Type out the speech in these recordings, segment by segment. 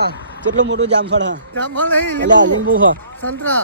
હા કેટલું મોટું જામફળ હા જામફળ નહીં એટલે લીંબુ હા સંતરા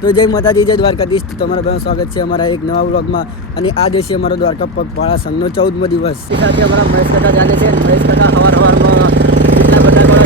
તો જય માતાજી જય દ્વારકાધીશ તમારા બધાનું સ્વાગત છે અમારા એક નવા વ્લોગમાં અને આ દિવસે અમારો દ્વારકા પગપાળા સંઘનો 14મો દિવસ સાથે અમારા મહેશ કાકા ચાલે છે મહેશ કાકા સવારમાં કેટલા બટાકા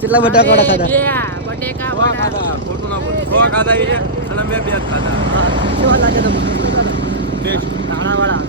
કેટલા બટાકા ખાધા કેવા લાગે તમને નાણાવાળા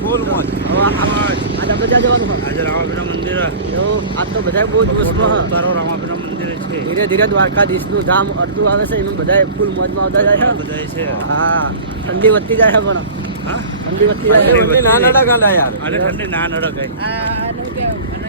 ફૂલ મોજ આજે આપણે ક્યાં જવાનું છે આજે રામાપીરા મંદિર આજ તો બધા બહુ દિવસમાં તારો રામાપીરા મંદિર છે ધીરે ધીરે દ્વારકાધીશનું ધામ અડધું આવે છે એમાં બધા ફૂલ મોજમાં આવતા જાય છે હા ઠંડી વધતી જાય છે પણ હા ઠંડી વધતી જાય છે ના નડક યાર અરે ઠંડી ના નડક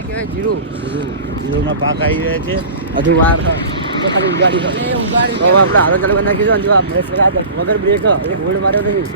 કહેવાય જીરુના પાક આવી રહ્યા છે હજુ વાર છે તો ખાલી ઉગાડી છે તો આપણે હાલવા ચાલુ કરી નાખ્યું છે વગર બ્રેક એટલે ગોલ્ડ માર્યો નહીં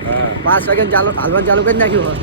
5 વાગે હાલવાનું ચાલુ કરી નાખ્યું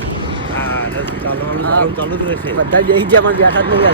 ચાલુ જ રહેશે બધા બેસી ગયા પણ બેઠા જ નહીં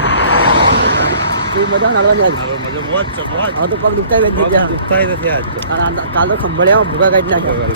આજે મજા હાલવાની આજે હવે તો પગ દુખતા દુખતા નથી આજ કાલ તો ખંભળિયામાં ભૂગા કાઢી નાખ્યા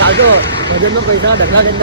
કાલ તો ભજનનો પૈસા ઢગલા કરી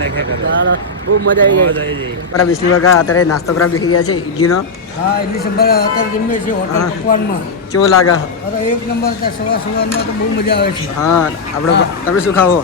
નાખ્યા બહુ મજા આવી ગઈ મારા વિષ્ણુ કાકા અત્યારે નાસ્તો કરવા બેસી ગયા છે ઇડલીનો હા ઇડલી સંભાર અત્યારે જમે છે હોટલ પકવાનમાં કેવો લાગે અરે એક નંબર સવારમાં તો બહુ મજા આવે છે હા આપણે તમે શું ખાવો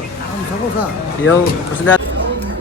સમોસા એવું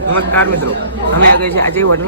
નમસ્કાર મિત્રો અમે આગળ છે આજે હોટલ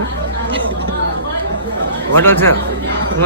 છે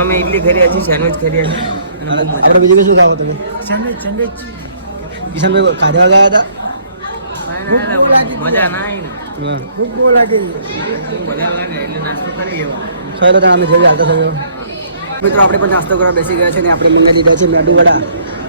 અમે ઇડલી ખરીયા છીએ સેન્ડવિચ ખરીયા છીએ આપણે બીજું શું ખાવો તમે સેન્ડવિચ કિશનભાઈ ખાધવા ગયા હતા મજા ના આવી ને ભૂખ બહુ લાગે મજા લાગે એટલે નાસ્તો કરી લેવો સહેલો તો અમે જેવી હાલતા થયો મિત્રો આપણે પણ નાસ્તો કરવા બેસી ગયા છે ને આપણે મંગાવી દીધા છે મેદુ વડા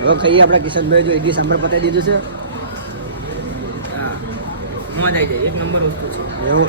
હવે ખાઈએ આપણા કિશનભાઈ જો ઇડલી સાંભાર પતાવી દીધું છે હા મજા આવી જાય એક નંબર વસ્તુ છે એવું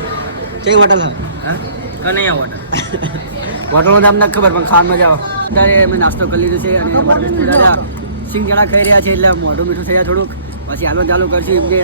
કઈ હોટલ હા કનૈયા હોટલ હોટલનું નામ નથી ખબર પણ ખાવાનું મજા આવે અત્યારે અમે નાસ્તો કરી લીધો છે અને અમારા વિષ્ણુ દાદા સિંગ ચણા ખાઈ રહ્યા છે એટલે મોઢું મીઠું થયા થોડુંક પછી હાલવાનું ચાલુ કરશું એમને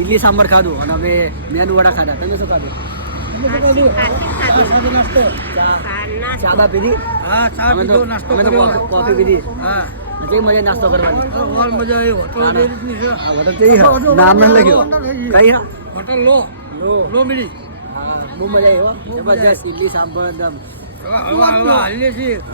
ઇડલી સાંભાર ખાધું અને અમે મેદુ વડા ખાધા તમે શું ખાધું ચા પીધી હા ચા પીધો નાસ્તો કોફી પીધી હા કઈ મજા નાસ્તો કરવાની મજા આવી હોટલ રીતની છે હોટલ કઈ નામ ન લખ્યો કઈ હોટલ લો મિલી હા બહુ મજા આવી હો જબરજસ્ત ઇડલી સાંભાર એકદમ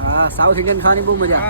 હા સાઉથ ઇન્ડિયન ખાવાની બહુ મજા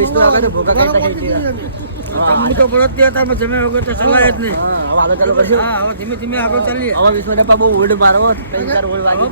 વિષ્ણુ આગળ ભૂખા ખાઈ તો પરત હતા જમે વગર તો ચલાય જ નહીં હાલો ચાલુ કરશું હા હવે ધીમે ધીમે આગળ ચાલીએ હવે વિષ્ણુ ને બહુ ઉડ મારો 3-4 ઓળ વાગી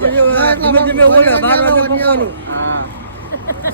ધીમે ધીમે ઓલે 12 વાગે પહોંચવાનું હા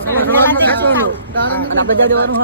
સવારમાં ખાવાનું અને આપણે ક્યાં જવાનું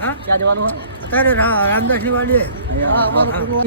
હા ક્યાં જવાનું અત્યારે રામદાસની વાડીએ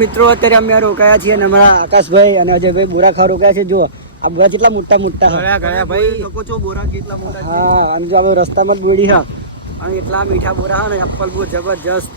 મિત્રો અત્યારે અમે રોકાયા છીએ અને અમારા આકાશભાઈ અને અજયભાઈ બોરા ખાવા રોકાયા છે જો આ બોરા કેટલા મોટા મોટા ગયા ભાઈ લોકો છો બોરા કેટલા મોટા હા અને જો આપણે રસ્તામાં જ બોડી હા અને એટલા મીઠા બોરા હા ને એપલ બહુ જબરજસ્ત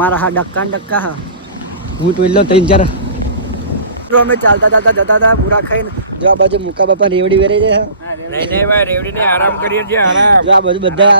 મારા હા ડક્કા હા હું તો એટલો 3-4 અમે ચાલતા જતા હતા બોરા ખાઈને જો આ બાજુ મુકા બાપા રેવડી વેરી જાય નહીં ભાઈ રેવડી ને આરામ કરીએ છીએ આરામ જો આ બધું બધા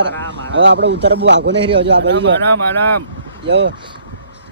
હવે આપણે ઉતર બહુ આગો નહીં રહ્યો જો આ બાજુ આરામ યો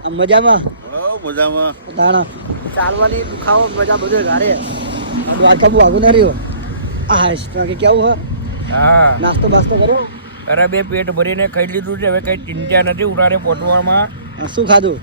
આ મજામાં મજામાં તાણા ચાલવાની દુખાવો મજા બધું ગારે દ્વારકા બહુ આગું ના રહ્યો હા કે કેવું હા નાસ્તો બાસ્તો કર્યો અરે બે પેટ ભરીને ખાઈ લીધું છે હવે કઈ ચિંતા નથી ઉડારે પહોંચવામાં શું ખાધું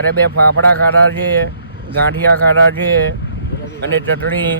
અરે બે ફાફડા ખાધા છે ગાંઠિયા ખાધા છે અને ચટણી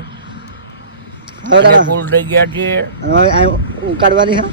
અને ફૂલ થઈ ગયા છે ઉકાળવાની હા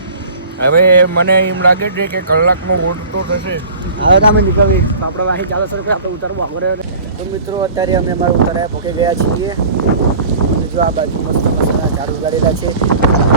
હવે મને એમ લાગે છે કે કલાકનો હોલ્ડ તો થશે હવે તો અમે નીકળવી આપણે અહીં ચાલો સર આપણે ઉતરવું આગળ રહ્યો તો મિત્રો અત્યારે અમે અમારા ઉતરાયા પોકે ગયા છીએ જો આ બાજુ મસ્ત મસ્તના ઝાડ ઉગાડેલા છે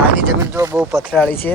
આની જમીન જો બહુ પથરાળી છે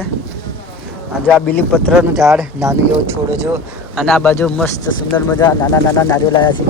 આજે આ બીલી પત્રનું ઝાડ નાનું એવો છોડો જો અને આ બાજુ મસ્ત સુંદર મજા નાના નારિયેળ આવ્યા છે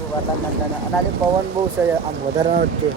જો નાના અને આજે પવન બહુ છે આમ વધારાનો જ છે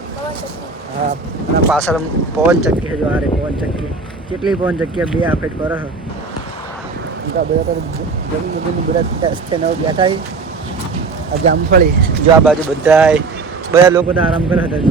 હા અને પાછળ પવન ચક્કી છે જો આ રે પવન ચક્કી કેટલી પવન ચક્કી 2 આપેટ કરે છે બધા તો જમીન બધા ટેસ્ટ છે નવ બેઠા આ જામફળી જો આ બાજુ બધા લોકો તો આરામ કરે હતા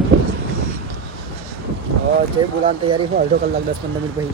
જય બોલાવાની તૈયારી હોય અડધો કલાક 10-15 મિનિટ પછી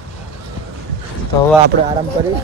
તો હવે આપણે આરામ કરી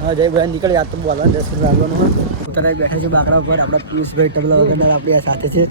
હા જય ભાઈ નીકળી આ તો બોલવાનું 10 મિનિટ લાગવાનું હોય ઉતરાઈ બેઠા છે બાકડા ઉપર આપણા પિયુષભાઈ ટબલા વગરના આપણી આ સાથે છે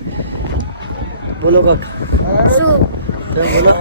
બોલો કોક શું બોલો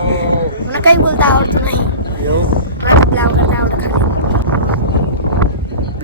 મને કઈ બોલતા આવડતું નહીં એવું મને તબલા વગાડતા આવડે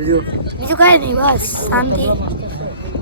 બીજું બીજું કાંઈ નહીં બસ શાંતિ.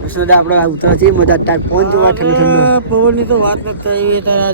કૃષ્ણદા આપણે આ ઉતરા છે મજા ટાઈપ પવન જોવા ઠંડો ઠંડો પવનની તો વાત નથી થઈ તારા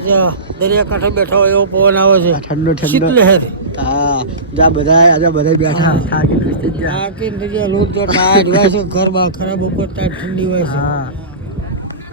દરિયા કાંઠે બેઠા હોય એવો પવન આવે છે ઠંડો ઠંડો શીતલહેર હા જા બધા આજે બધા બેઠા થાકી થઈ ગયા. આખી દરિયા લોટ જો ટાઈટ હોય છે ઘર બહાર ખરાબ ઉપર ટાઈટ ઠંડી હોય છે હા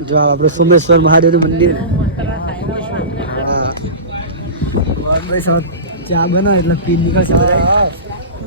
જો આપણે સોમેશ્વર મહાદેવનું મંદિર હા બસ ચા બનાવ એટલે પી નીકળશે બધા.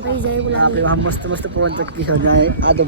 ભાઈ જાય બોલા. આપણે આ મસ્ત મસ્ત પવન ચક્કી છે જાય આ તો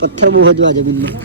પથ્થર બહુ હજવા જમીનમાં.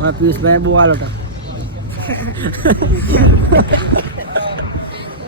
હા પિયુષભાઈ બહુ હાલો હતા.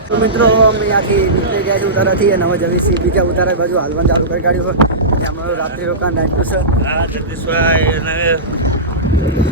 તો મિત્રો અમે ત્યાંથી નીકળી ગયા છીએ ઉતારાથી અને હવે જવી છીએ બીજા ઉતારા બાજુ હાલવાનું ચાલુ કરી કાઢ્યું હોય અમારું રાત્રિ રોકાણ નાખ્યું છે. હા જગદીશભાઈ અને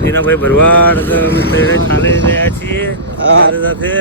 દીનાભાઈ ભરવાડ અમે ટ્રેને ચાલી રહ્યા છીએ સાથે સાથે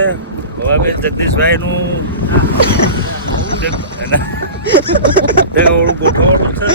હવે અમે જગદીશભાઈનું ગોઠવવાનું છે.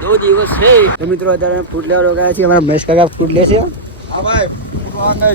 દો દિવસ છે તો મિત્રો અત્યારે ફૂડ લેવા રોકાયા છીએ અમારા મહેશ કાકા ફૂડ લે છે.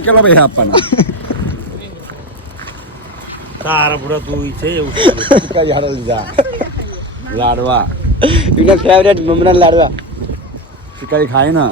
કેટલા પૈસા આપવાના? તારા પૂરા તું છે એવું કઈ હારો લીધા લાડવા એના ફેવરેટ મમરા લાડવા શિકારી ખાય ને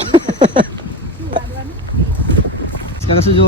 શું જો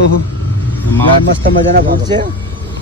મસ્ત મજાના ફૂડ છે.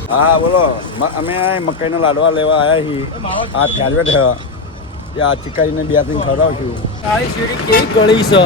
હા બોલો અમે મકાઈના લાડવા લેવા આવ્યા છીએ. આ ફેરવેટ છે એ આ ચિકારીને બે ત્રણ ખવડાવશું. તારી સીડી કેવી ગળી છે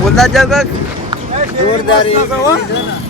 બોલતા જાવ કાક જોરદાર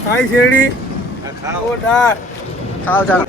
તારી શેરડી ખાવોદાર ખાવ ચાલો.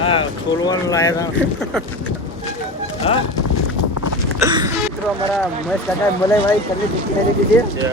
હા છોલવાનું લાયક હા મિત્રો અમારા મહેશ કાકા મલાઈ વાળી કલ્લી ચીકી લીધી છે.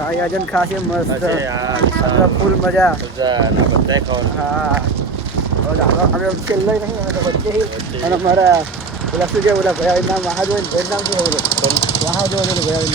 આયોજન ખાસ છે મસ્ત ફૂલ મજા. હા અમે છેલ્લે નહીં અમે તો વચ્ચે અને અમારા ઓલા શું છે ઓલા ભયા નામ મહાદેવ ભેર નામ શું બોલો મહાદેવ ભયા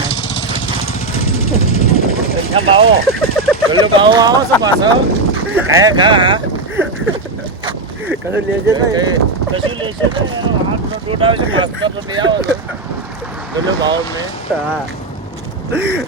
નામ બાવો ગલ્લો બાવો આવો છો પાછો ખાયા ખા કશું લેજે નહીં કશું લેશે હાથ ટોટ આવે છે પાસ્તા તો લઈ આવો તો ગલ્લો બાવો મેં હા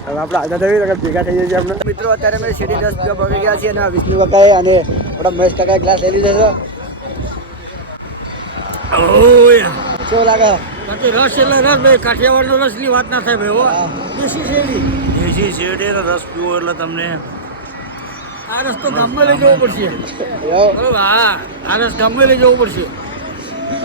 હવે આપણે આગળ થવી ભેગા થઈ જઈએ આપણે. મિત્રો અત્યારે અમે સીડી 10 પીવા પડી ગયા છીએ અને વિષ્ણુ કાકાએ અને આપણા મહેશ કાકાએ ગ્લાસ લઈ લીધો છે. ઓય કેવો લાગે? કાંઠે રસ એટલે રસ ભાઈ કાઠિયાવાડનો રસની વાત ના થાય ભાઈ હો દેશી શેરડી દેશી શેરડીનો રસ પીવો એટલે તમને આ રસ તો ગામમાં લઈ જવો પડશે બરોબર. હા આ રસ ગામમાં લઈ જવો પડશે.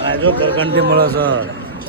આ જો કરકંઠી મળે છે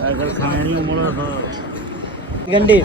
આગળ ખાણી મળે છે ગંડી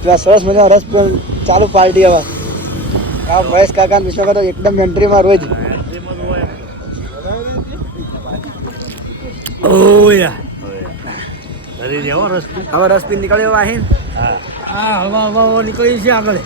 પેલા સરસ મજાનો રસ પણ ચાલુ પાર્ટી હવે આ મહેશ કાકા વિશ્વ કાકા એકદમ એન્ટ્રીમાં રોજ ઓયા ધરી દેવો રસ હવે રસ પી નીકળ્યો અહીં. હા હવા હવા નીકળી છે આગળ.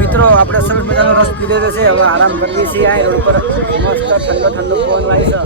મિત્રો આપણે સરસ મજાનો રસ પી લીધો છે હવે આરામ કરીએ છીએ આ રોડ પર મસ્ત ઠંડો ઠંડો પવન વાય છે.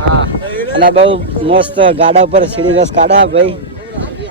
હા અને બહુ મસ્ત ગાડા ઉપર સીડી રસ કાઢા ભાઈ.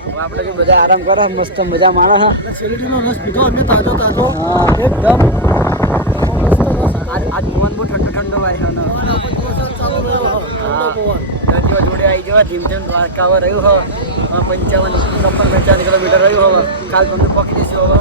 હવે આપણે જે બધા આરામ કરે મસ્ત મજા માણે હા. શેરડીનો રસ પીધો અમે તાજો તાજો હા એકદમ આજ પવન બહુ ઠંડો ઠંડો વાય છે ને નદીઓ જોડે આવી જવા ધીમધીમ દ્વારકા હવે રહ્યું હવે 55 કિલોમીટર રહ્યું હવે કાલ તમને પહોંચી જઈશું હવે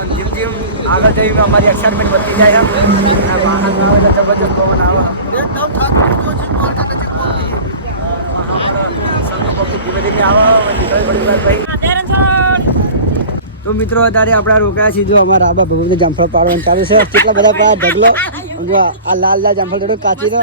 અને જેમ જેમ આગળ જઈને અમારી એક્સાઇટમેન્ટ વધતી જાય છે આ વાહન આવે એટલે જબરજસ્ત પવન આવે એકદમ ધીમે ધીમે આવે નીકળી પડી ભાઈ. તો મિત્રો અત્યારે આપણે રોકાયા છીએ જો અમારા આબા ભગવાનને જામફળ પાડવાનું ચાલુ છે. કેટલા બધા પાડ્યા ઢગલો જો આ લાલ લાલ જામફળ જોડે કાચી છે.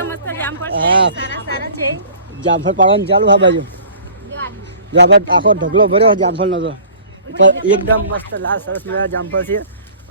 હા જામફળ પાડવાનું ચાલુ હા બાજુ જો આપણે આખો ઢગલો ભર્યો જામફળનો તો એકદમ મસ્ત લાલ સરસ મજાના જામફળ છે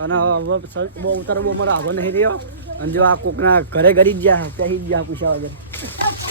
અને હવે બહુ ઉતારો બહુ અમારો આગો નહીં રહ્યો અને જો આ કોકના ઘરે ગરી જ ગયા ત્યાં જ ગયા પૂછ્યા વગર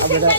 આ બધા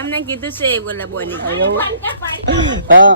એમને કીધું છે એ બોલે બોની હા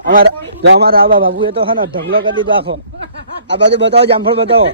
અમારા આબા બાબુ એ તો હા ને ઢગલો કરી દીધો આખો. આ બાજુ બતાવો જામફળ બતાવો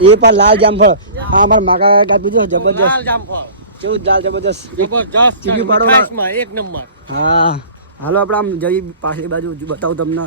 એ પણ લાલ જામફળ હા અમારા માકા કાપી જો જબરજસ્ત કેવું લાલ જબરજસ્ત ચીકી પાડો એક નંબર. હા હાલો આપણે આમ જઈ પાછલી બાજુ બતાવું તમને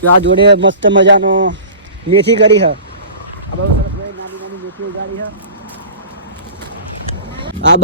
કે આ જોડે મસ્ત મજાનો મેથી કરી છે આ બહુ સરસ નાની નાની મેથી ઉગાડી છે આ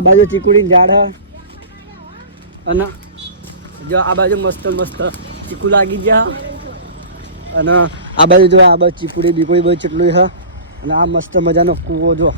બાજુ ચીકુડી ઝાડ હે અને જો આ બાજુ મસ્ત મસ્ત ચીકુ લાગી ગયા અને આ બાજુ જો આ બાજુ ચીકુડી બીકુડી બધું ચેટલું હે અને આ મસ્ત મજાનો કૂવો જો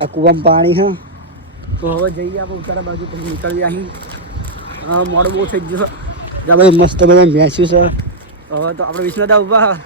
આ કૂવામાં પાણી હે તો હવે જઈએ આપણે ઉતારા બાજુ પછી નીકળીએ અહીં મોડું બહુ થઈ ગયું જ્યાં ભાઈ મસ્ત બધા ભેંસ્યું છે હવે તો આપણે વિષ્ણુદા ઉભા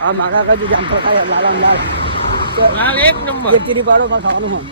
આ માગા કાજુ જામફળ ખાય લાલ એક નંબર એક ચીરી પાડો માં ખાવાનું હોય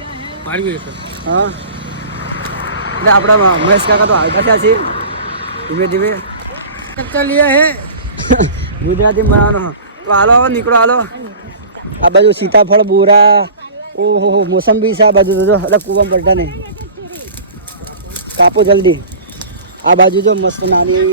પાડવી છે હા એટલે આપણા મહેશ કાકા તો હાલતા થયા છે ધીમે ધીમે કચ્ચા લીયા હે ગુજરાતી બનાવવાનો તો હાલો હવે નીકળો હાલો આ બાજુ સીતાફળ બોરા ઓહો મોસંબી છે આ બાજુ તો જો એટલે કૂવામાં પડતા નહીં કાપો જલ્દી આ બાજુ જો મસ્ત નાની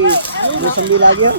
મોસંબી લાગે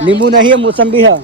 લીંબુ નહીં મોસંબી છે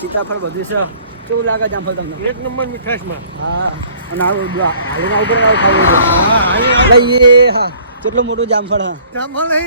સીતાફળ બધું છે કેવું લાગે જામફળ તમને એક નંબર મીઠાશમાં હા અને હાલીના ઉપર ખાવું એટલે એ હા કેટલું મોટું જામફળ હા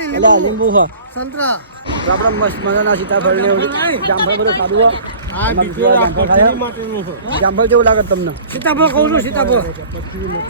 એટલે લીંબુ હા સંતરા તો આપણે મસ્ત મજાના સીતાફળ ને જામફળ બધું ખાધું હોય જામફળ ખાયા જામફળ કેવું લાગે તમને સીતાફળ કહું છું સીતાફળ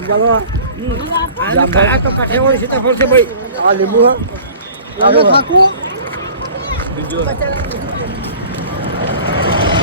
ચાલો આ તો કાઠિયાવાડી સીતાફળ છે ભાઈ આ લીંબુ હા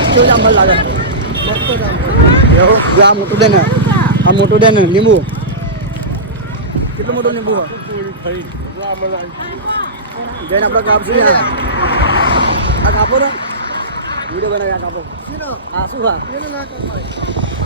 કેવું જામફળ લાગે એવું આ મોટું દે ને આ મોટું દે ને લીંબુ કેટલું મોટું લીંબુ હા જઈને આપણે કાપશું આ કાપો ને વિડીયો બનાવી આ કાપો આ શું હા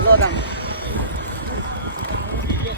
લો દામ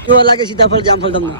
કેવું લાગે સીતાફળ જામફળ તમને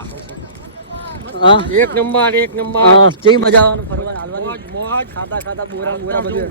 હા એક નંબર હા કેવી મજા આવવાનું ફરવાનું હાલવાની મોજ ખાતા બોરા બધું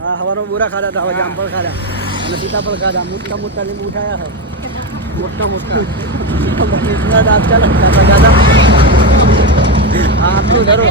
હા હવાનો બોરા ખાતા હતા હવે જામફળ ખાધા અને સીતાફળ ખાધા મોટા લીંબુ ઉઠાયા મોટા દાંત ચાલે દાદા આ તો ધરો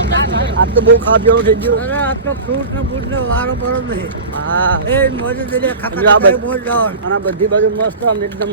આ તો બહુ ખાવા પીવાનું થઈ ગયું અરે આ તો ફ્રૂટ ને બૂટ ને વારો પડો નહીં હા એ મોજે દે ખાતા જો આ ખાતા મોજ જવાનું અને બધી બાજુ મસ્ત આમ એકદમ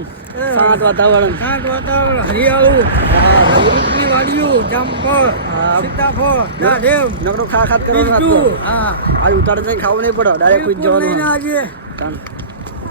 શાંત વાતાવરણ શાંત વાતાવરણ હરિયાળું હા ફ્રૂટની વાડીઓ જામફળ હા. સીતાફળ દાઢેમ નકરો ખાત કરવાનું બીજું હતું હા આ ઉતાર જઈને ખાવું નહીં પડે ડાયરેક્ટ ખુદ બિલકુલ નહીં જવાનું ને આજે તાન.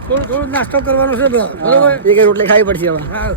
થોડું નાસ્તો કરવાનો છે હા, બરોબર એક રોટલી ખાવી પડશે હવે હા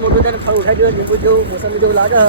મોટું તેને ફળ ઉઠાઈ દેવું લીંબુ જેવું મોસંબી જેવું લાગે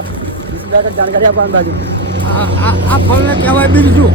જાણકારી આપવાની બાજુ આ ફળને કહેવાય બીજું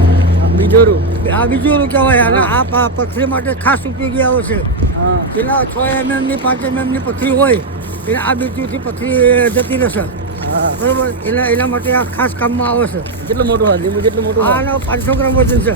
બીજો રૂ આ બીજું કહેવાય અને આ પથરી માટે ખાસ ઉપયોગી આવે છે હા જેના 6 mm ની 5 mm ની પથરી હોય એને આ બીજુંથી પથરી જતી રહેશે હા બરોબર એના માટે આ ખાસ કામમાં આવે છે કેટલું મોટું હોય લીંબુ જેટલું મોટું હોય આનો 500 ગ્રામ વજન છે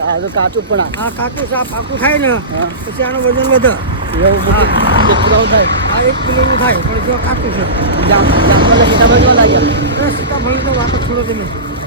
હા તો કાચું પણ આ કાચું છે આ પાકું થાય ને હા. પછી આનું વજન વધે એવું મોટું જેટલું થાય આ 1 કિલોનું થાય પણ જો કાચું છે જામફળ સીતાફળ લાગ્યા અરે સીતાફળની તો વાત જ છોડો તમે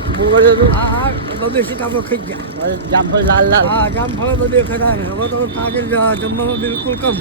બહુ વળ્યો હતું આ બબે સીતાફળ ખાઈ ગયા હવે જામફળ લાલ લાલ હા જામફળ બબે ખરા ને હવે તો તાજે જમવામાં બિલકુલ કમ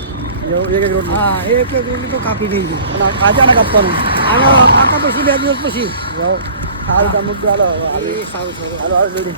એવું એક રોટલી હા એક રોટલી તો કાપી થઈ ગઈ અને અચાનક આપવાનું આનો કાકા પછી 2 દિવસ પછી એવું સારું તો મૂક દો હાલો એ સારું સારું હાલો હાલો જલ્દી